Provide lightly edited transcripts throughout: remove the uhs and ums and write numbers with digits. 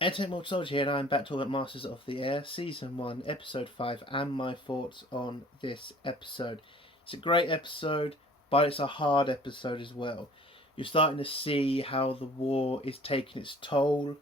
Entertainment Soldier here, and I'm back talking about Masters of the Air, Season 1, Episode 5, and my thoughts on this episode. It's a great episode, but it's a hard episode as well. You're starting to see how the war is taking its toll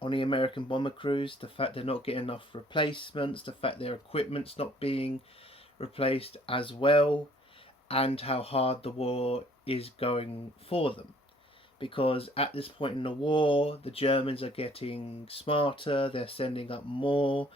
on the American bomber crews, the fact they're not getting enough replacements, the fact their equipment's not being replaced as well, and how hard the war is going for them, because at this point in the war, the Germans are getting smarter, they're sending up more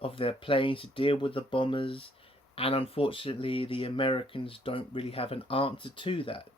of their planes to deal with the bombers, and unfortunately, the Americans don't really have an answer to that.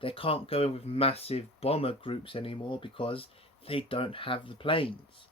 They can't go in with massive bomber groups anymore because they don't have the planes.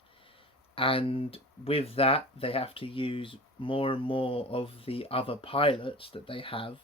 And with that, they have to use more and more of the other pilots that they have,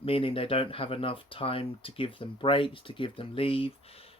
meaning they don't have enough time to give them breaks, to give them leave.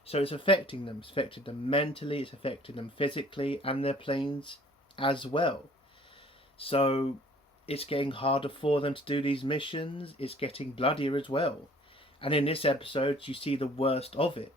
So it's affecting them. It's affecting them mentally, it's affecting them physically, and their planes as well. So it's getting harder for them to do these missions. It's getting bloodier as well. And in this episode, you see the worst of it.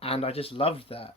And I just loved that.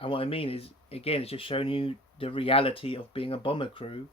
And what I mean is, again, it's just showing you the reality of being a bomber crew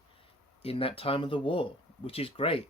in that time of the war, which is great.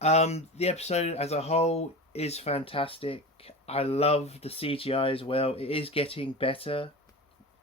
The episode as a whole is fantastic. I love the CGI as well. It is getting better.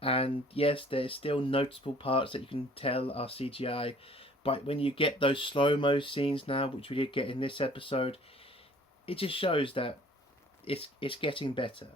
And yes, there's still noticeable parts that you can tell are CGI. But when you get those slow-mo scenes now, which we did get in this episode, it just shows that it's getting better.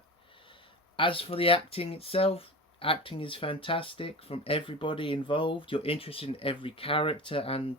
As for the acting itself, acting is fantastic from everybody involved. You're interested in every character and,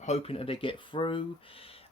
hoping that they get through.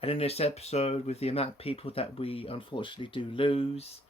And in this episode, with the amount of people that we unfortunately do lose,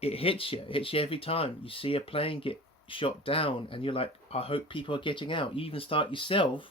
it hits you. It hits you every time. You see a plane get shot down and you're like, I hope people are getting out. You even start yourself,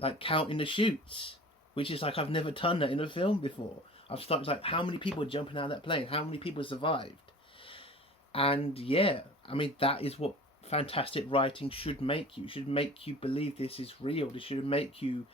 like, counting the shoots, which is like, I've never done that in a film before. I've started like, how many people are jumping out of that plane? How many people survived? And yeah, I mean, that is what fantastic writing should make you. It should make you believe this is real. It should make you,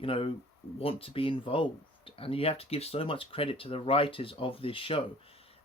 want to be involved. And you have to give so much credit to the writers of this show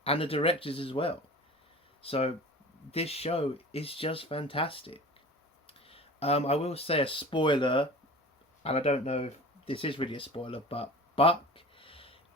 and the directors as well. So this show is just fantastic. I will say a spoiler, and I don't know if this is really a spoiler, but Buck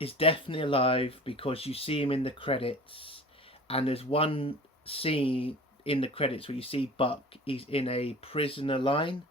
is definitely alive because you see him in the credits, and there's one scene in the credits where you see Buck. He's in a prisoner line.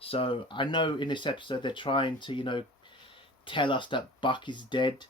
So I know in this episode they're trying to, tell us that Buck is dead.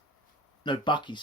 No, Bucky's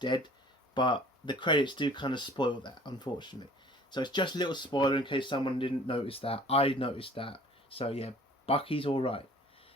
dead. But the credits do kind of spoil that, unfortunately. So it's just a little spoiler in case someone didn't notice that. I noticed that. So yeah, Bucky's alright.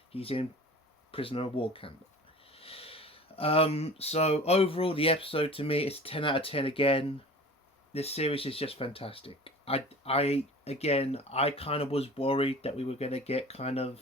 He's in prisoner of war camp. So overall, the episode to me is 10 out of 10 again. This series is just fantastic. I kind of was worried that we were going to get kind of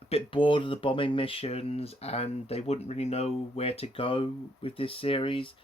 a bit bored of the bombing missions and they wouldn't really know where to go with this series,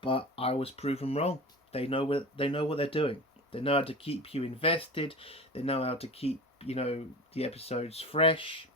but I was proven wrong. They know what they're doing. They know how to keep you invested. They know how to keep the episodes fresh,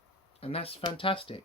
and that's fantastic.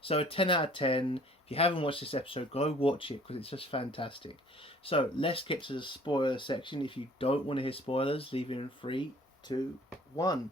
So a 10 out of 10. If you haven't watched this episode, go watch it because it's just fantastic. So let's get to the spoiler section. If you don't want to hear spoilers, leave it in 3, 2, 1.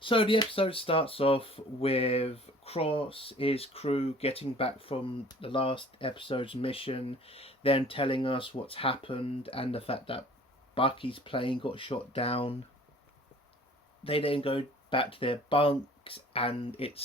So the episode starts off with Cross, his crew, getting back from the last episode's mission, then telling us what's happened and the fact that Bucky's plane got shot down. They then go back to their bunks and it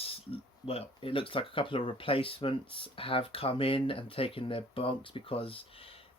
looks like a couple of replacements have come in and taken their bunks because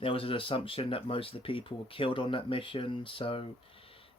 there was an assumption that most of the people were killed on that mission, so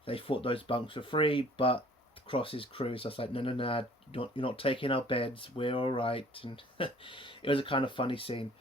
they thought those bunks were free, but Cross's crew is just like, no, you're not taking our beds, we're alright. And it was a kind of funny scene.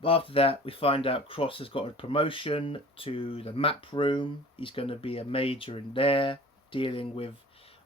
But after that, we find out Cross has got a promotion to the map room. He's going to be a major in there, dealing with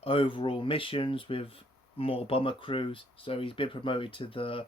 overall missions with more bomber crews. So he's been promoted to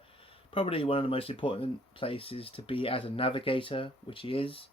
probably one of the most important places to be as a navigator, which he is.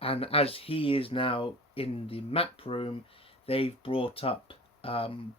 And as he is now in the map room, they've brought up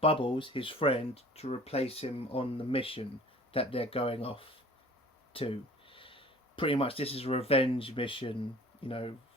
Bubbles, his friend, to replace him on the mission that they're going off to. Pretty much this is a revenge mission,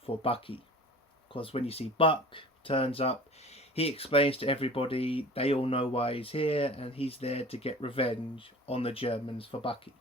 for Bucky. Because when you see Buck turns up, he explains to everybody, they all know why he's here, and he's there to get revenge on the Germans for Bucky.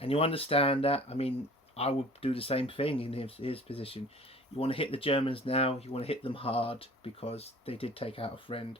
And you understand that. I mean, I would do the same thing in his position. You want to hit the Germans now, you want to hit them hard, because they did take out a friend.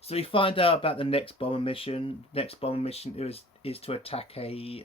So we find out about the next bomber mission. Next bomber mission is to attack a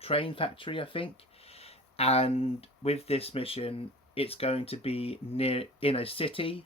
train factory, I think. And with this mission, it's going to be in a city.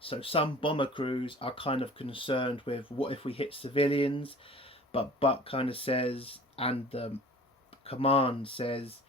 So some bomber crews are kind of concerned with what if we hit civilians, but Buck kind of says, and the command says,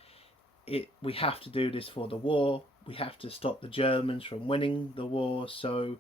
we have to do this for the war. We have to stop the Germans from winning the war. So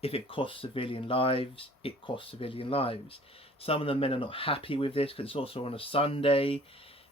if it costs civilian lives, it costs civilian lives. Some of the men are not happy with this because it's also on a Sunday,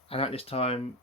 and at this time,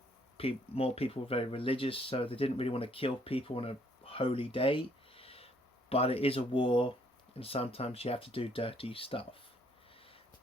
more people were very religious, so they didn't really want to kill people on a holy day. But it is a war, and sometimes you have to do dirty stuff.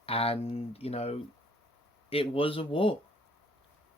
And, you know, it was a war.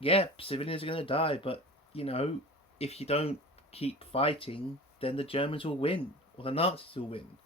Yeah, civilians are going to die, but, you know, if you don't keep fighting, then the Germans will win, or the Nazis will win.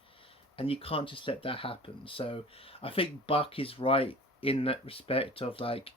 And you can't just let that happen. So I think Buck is right in that respect of, like,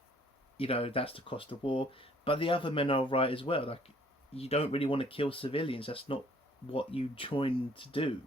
you know, that's the cost of war. But the other men are right as well. Like, you don't really want to kill civilians. That's not what you joined to do.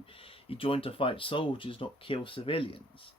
You joined to fight soldiers, not kill civilians.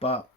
But,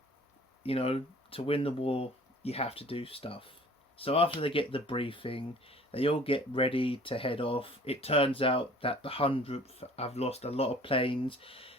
you know, to win the war, you have to do stuff. So after they get the briefing, they all get ready to head off. It turns out that the 100th have lost a lot of planes.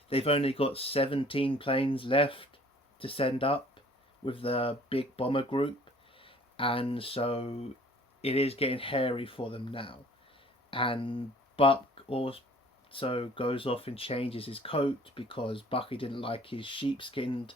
They've only got 17 planes left to send up with the big bomber group. And so it is getting hairy for them now. And Buck also goes off and changes his coat because Bucky didn't like his sheepskinned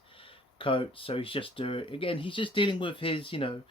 coat. So he's just dealing with his, you know,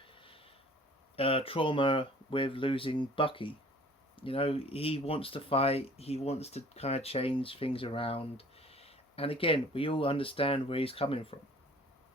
trauma with losing Bucky. You know, he wants to fight. He wants to kind of change things around. And again, we all understand where he's coming from.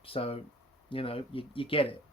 So, you know, you get it.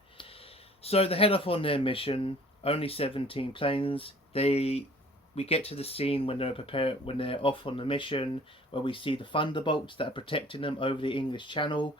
So they head off on their mission. Only 17 planes. We get to the scene when they're off on the mission, where we see the Thunderbolts that are protecting them over the English Channel.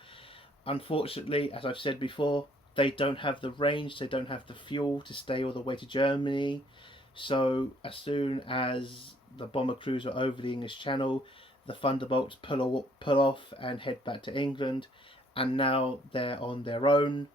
Unfortunately, as I've said before, they don't have the range, they don't have the fuel to stay all the way to Germany. So as soon as the bomber crews are over the English Channel, the Thunderbolts pull off and head back to England. And now they're on their own.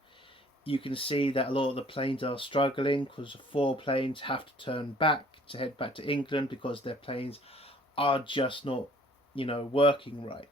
You can see that a lot of the planes are struggling because 4 planes have to turn back to head back to England because their planes are just not, you know, working right.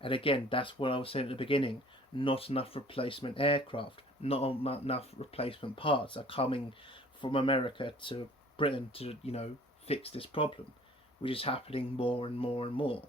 And again, that's what I was saying at the beginning. Not enough replacement aircraft, not enough replacement parts are coming from America to Britain to, you know, fix this problem, which is happening more and more and more.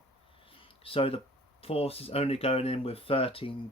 So the force is only going in with 13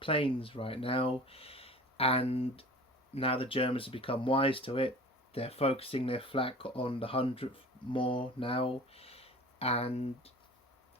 planes right now, and now the Germans have become wise to it. They're focusing their flak on the 100th more now, and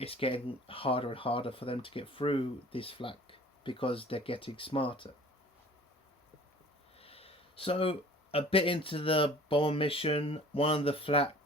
it's getting harder and harder for them to get through this flak because they're getting smarter. So a bit into the bomber mission, one of the flak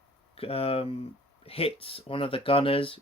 hits one of the gunners,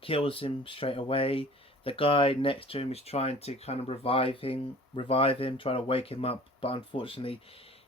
kills him straight away. The guy next to him is trying to kind of revive him, trying to wake him up, but unfortunately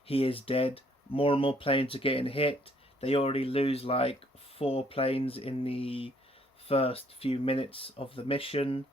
he is dead. More and more planes are getting hit. They already lose like 4 planes in the first few minutes of the mission.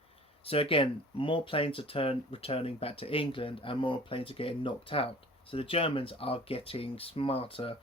So again, more planes are returning back to England, and more planes are getting knocked out. So the Germans are getting smarter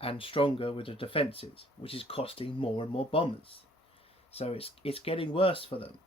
and stronger with the defences, which is costing more and more bombers. So it's getting worse for them.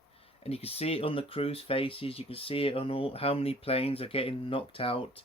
And you can see it on the crew's faces, you can see it on how many planes are getting knocked out.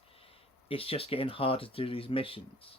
It's just getting harder to do these missions.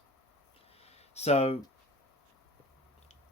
So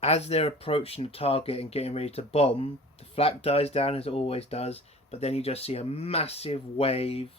as they're approaching the target and getting ready to bomb, the flak dies down as it always does, but then you just see a massive wave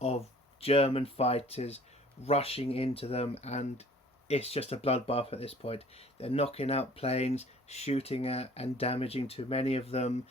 of German fighters rushing into them, and it's just a bloodbath at this point. They're knocking out planes, shooting at and damaging too many of them,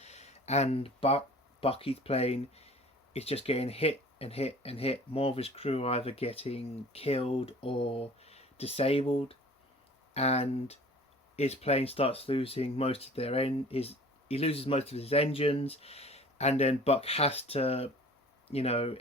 and Bucky's plane is just getting hit and hit and hit. More of his crew are either getting killed or disabled, and his plane starts losing most of he loses most of his engines, and then Buck has to,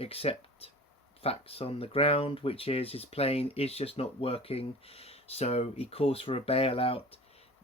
accept facts on the ground, which is his plane is just not working. So he calls for a bailout.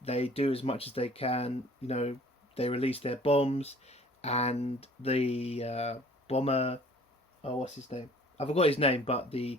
They do as much as they can. They release their bombs, and the bomber, what's his name? I forgot his name, but the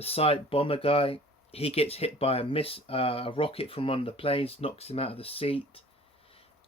site bomber guy, he gets hit by a rocket from one of the planes, knocks him out of the seat,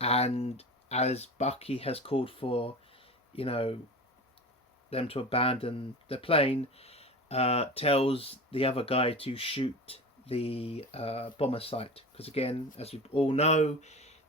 and as Bucky has called for, them to abandon the plane, tells the other guy to shoot the bomber site, because again, as we all know,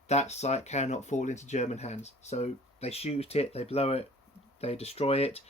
that site cannot fall into German hands. So they shoot it, they blow it, they destroy it.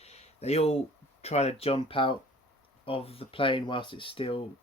They all try to jump out of the plane whilst it's still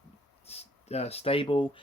stable,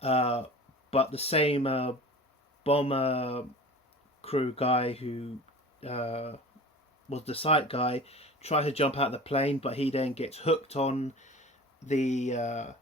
but the same bomber crew guy who was the site guy tries to jump out of the plane, but he then gets hooked on the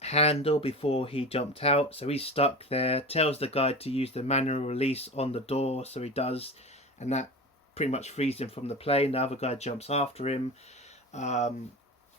handle before he jumped out, so he's stuck there. Tells the guy to use the manual release on the door, so he does, and that pretty much frees him from the plane. The other guy jumps after him.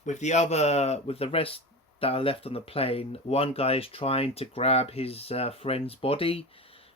With the rest that are left on the plane, one guy is trying to grab his friend's body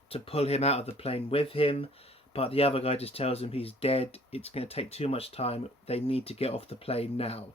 to pull him out of the plane with him, but the other guy just tells him he's dead. It's going to take too much time. They need to get off the plane now.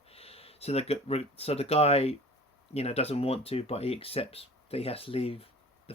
So the guy, doesn't want to, but he accepts that he has to leave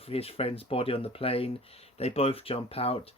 his friend's body on the plane. They both jump out.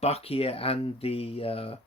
Bucky and the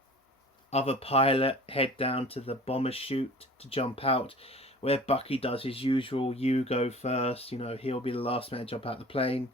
other pilot head down to the bomber chute to jump out, where Bucky does his usual, you go first, he'll be the last man to jump out the plane.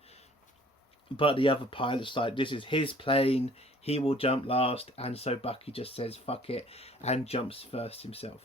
But the other pilot's like, this is his plane, he will jump last, and so Bucky just says fuck it and jumps first himself.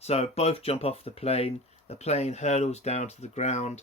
So both jump off the plane hurtles down to the ground.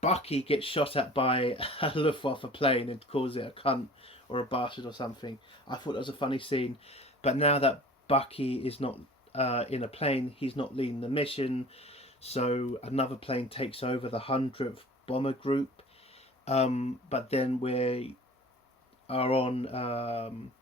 Bucky gets shot at by a Luftwaffe plane and calls it a cunt or a bastard or something. I thought that was a funny scene. But now that Bucky is not in a plane, he's not leading the mission, so another plane takes over, the 100th Bomber Group. But then we are on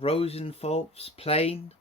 Rosenthorpe's plane,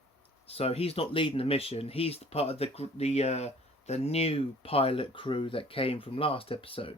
so he's not leading the mission. He's part of the new pilot crew that came from last episode.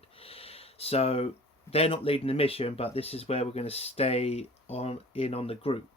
So they're not leading the mission, but this is where we're going to stay on the group,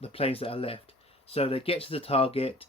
the planes that are left. So they get to the target.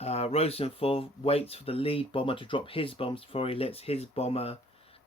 Rosenthorpe waits for the lead bomber to drop his bombs before he lets his bomber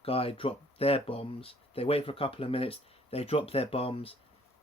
guy drop their bombs. They wait for a couple of minutes. They drop their bombs.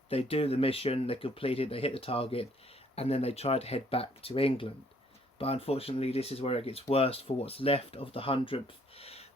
They do the mission. They complete it. They hit the target, and then they try to head back to England. But unfortunately, this is where it gets worse for what's left of the 100th.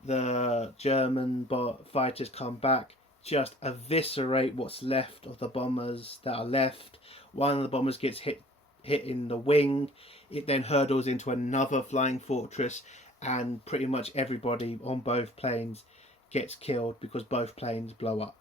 The German fighters come back, just eviscerate what's left of the bombers that are left. One of the bombers gets hit in the wing. It then hurtles into another flying fortress, and pretty much everybody on both planes gets killed because both planes blow up.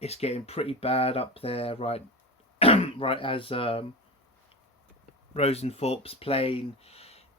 It's getting pretty bad up there, right? Right as Rosenthorpe's plane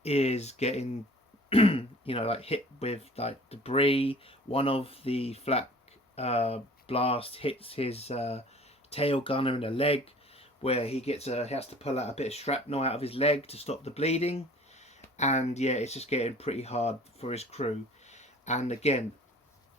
is getting hit with debris. One of the flak blast hits his tail gunner in the leg, where he has to pull out a bit of shrapnel out of his leg to stop the bleeding. And yeah, it's just getting pretty hard for his crew. And again,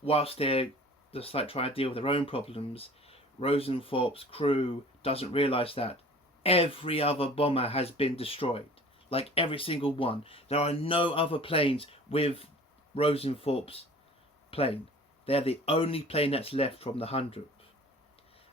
whilst they're just trying to deal with their own problems, Rosenthorpe's crew doesn't realise that every other bomber has been destroyed. Like every single one. There are no other planes with Rosenthorpe's plane. They're the only plane that's left from the 100th.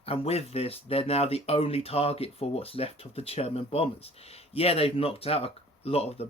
And with this, they're now the only target for what's left of the German bombers. Yeah, they've knocked out a lot of the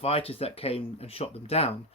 fighters that came and shot them down,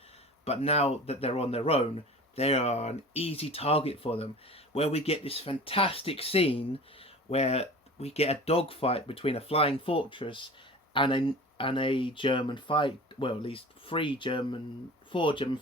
but now that they're on their own, they are an easy target for them, where we get this fantastic scene where we get a dogfight between a flying fortress and a German fight, well, at least four German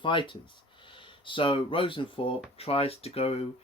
fighters. So Rosenthorpe tries to go,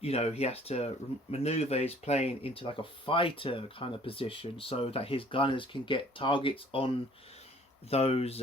he has to maneuver his plane into like a fighter kind of position so that his gunners can get targets on those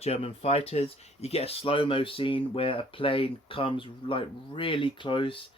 German fighters. You get a slow-mo scene where a plane comes like really close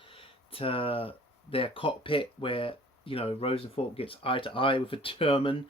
to their cockpit, where Rosenthorpe gets eye to eye with a German,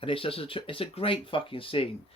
and it's just it's a great fucking scene.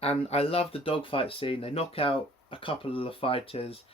And I love the dogfight scene. They knock out a couple of the fighters,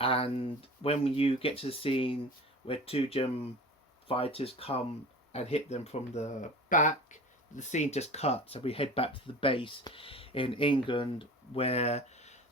and when you get to the scene where two German fighters come and hit them from the back, the scene just cuts, and we head back to the base in England, where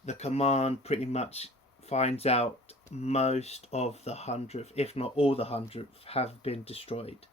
the command pretty much finds out most of the 100th, if not all the 100th, have been destroyed.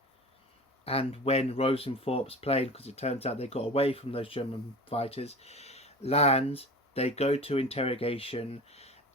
And when Rosenthorpe's plane, because it turns out they got away from those German fighters, lands, they go to interrogation,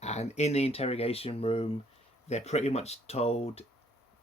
and in the interrogation room, they're pretty much told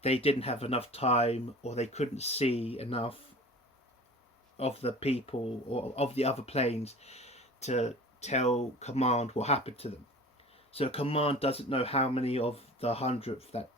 they didn't have enough time, or they couldn't see enough of the people or of the other planes to tell command what happened to them. So command doesn't know how many of the 100th that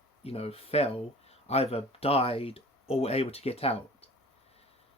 fell either died or were able to get out.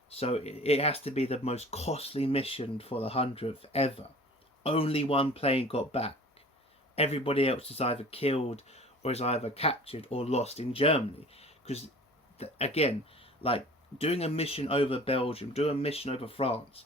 So it has to be the most costly mission for the 100th ever. Only one plane got back. Everybody else is either killed or is either captured or lost in Germany. Because again, like doing a mission over Belgium, doing a mission over France,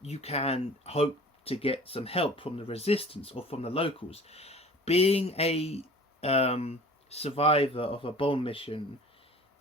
you can hope to get some help from the resistance or from the locals. Being a survivor of a bomb mission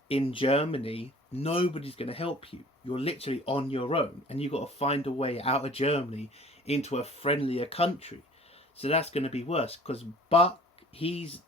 in Germany, nobody's going to help you. You're literally on your own, and you've got to find a way out of Germany into a friendlier country. So that's going to be worse, because Bucky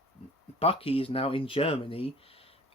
is now in Germany,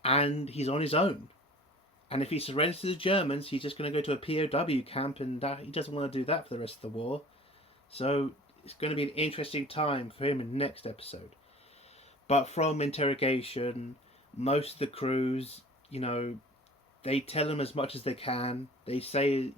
and he's on his own. And if he surrenders to the Germans, he's just going to go to a POW camp, and he doesn't want to do that for the rest of the war. So it's going to be an interesting time for him in the next episode. But from interrogation, most of the crews, they tell them as much as they can. They say,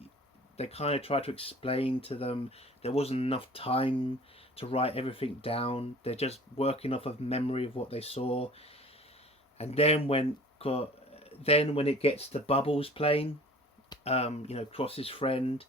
they kind of try to explain to them there wasn't enough time to write everything down. They're just working off of memory of what they saw. And then when it gets to Bubbles' plane, Cross's friend,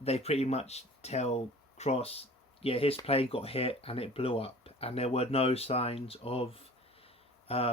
they pretty much tell Cross, yeah, his plane got hit and it blew up, and there were no signs of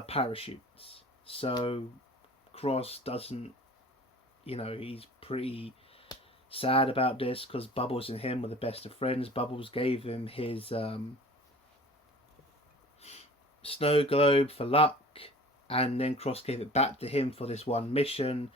parachutes. So Cross doesn't, he's pretty sad about this, because Bubbles and him were the best of friends. Bubbles gave him his snow globe for luck, and then Cross gave it back to him for this one mission,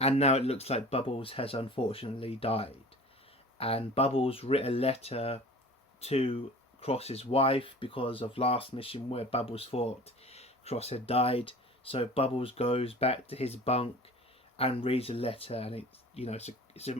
and now it looks like Bubbles has unfortunately died. And Bubbles wrote a letter to Cross's wife because of last mission where Bubbles thought Cross had died. So Bubbles goes back to his bunk and reads a letter, and it's a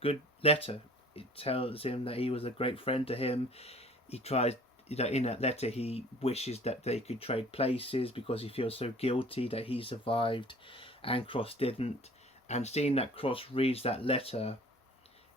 good letter. It tells him that he was a great friend to him. He tries, in that letter he wishes that they could trade places because he feels so guilty that he survived and Cross didn't. And seeing that Cross reads that letter,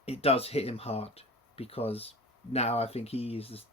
it does hit him hard, because now I think he's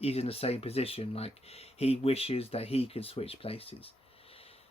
in the same position. Like, he wishes that he could switch places.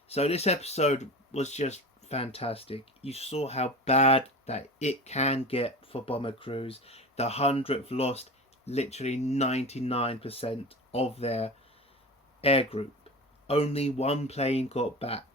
So this episode was just fantastic. You saw how bad that it can get for bomber crews. The 100th lost literally 99% of their air group. Only one plane got back.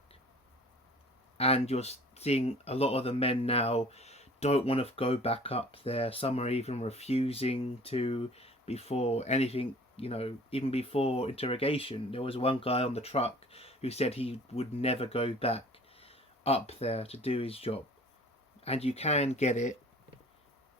And you're seeing a lot of the men now don't want to go back up there. Some are even refusing to before anything, even before interrogation. There was one guy on the truck who said he would never go back up there to do his job. And you can get it.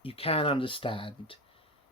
You can understand,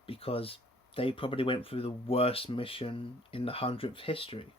because they probably went through the worst mission in the 100th history.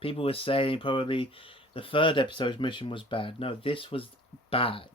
People were saying probably the third episode's mission was bad. No, this was bad.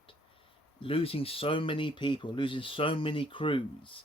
Losing so many people, losing so many crews.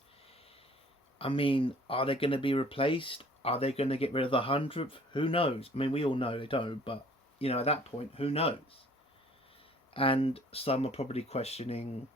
I mean, are they going to be replaced? Are they going to get rid of the 100th? Who knows? I mean, we all know they don't, but, at that point, who knows? And some are probably questioning,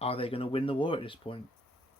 are they going to win the war at this point?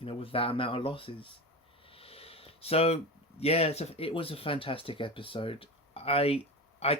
With that amount of losses. So, yeah, it was a fantastic episode. I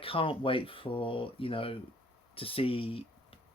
can't wait for, to see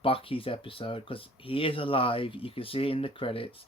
Bucky's episode, because he is alive. You can see it in the credits,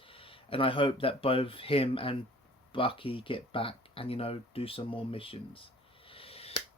and I hope that both him and Bucky get back and, you know, do some more missions.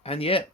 And yeah,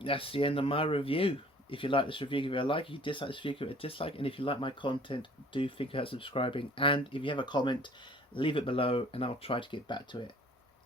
that's the end of my review. If you like this review, give it a like. If you dislike this review, give it a dislike. And if you like my content, do think about subscribing. And if you have a comment, leave it below and I'll try to get back to it.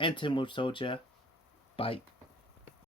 Enter World Soldier. Bye.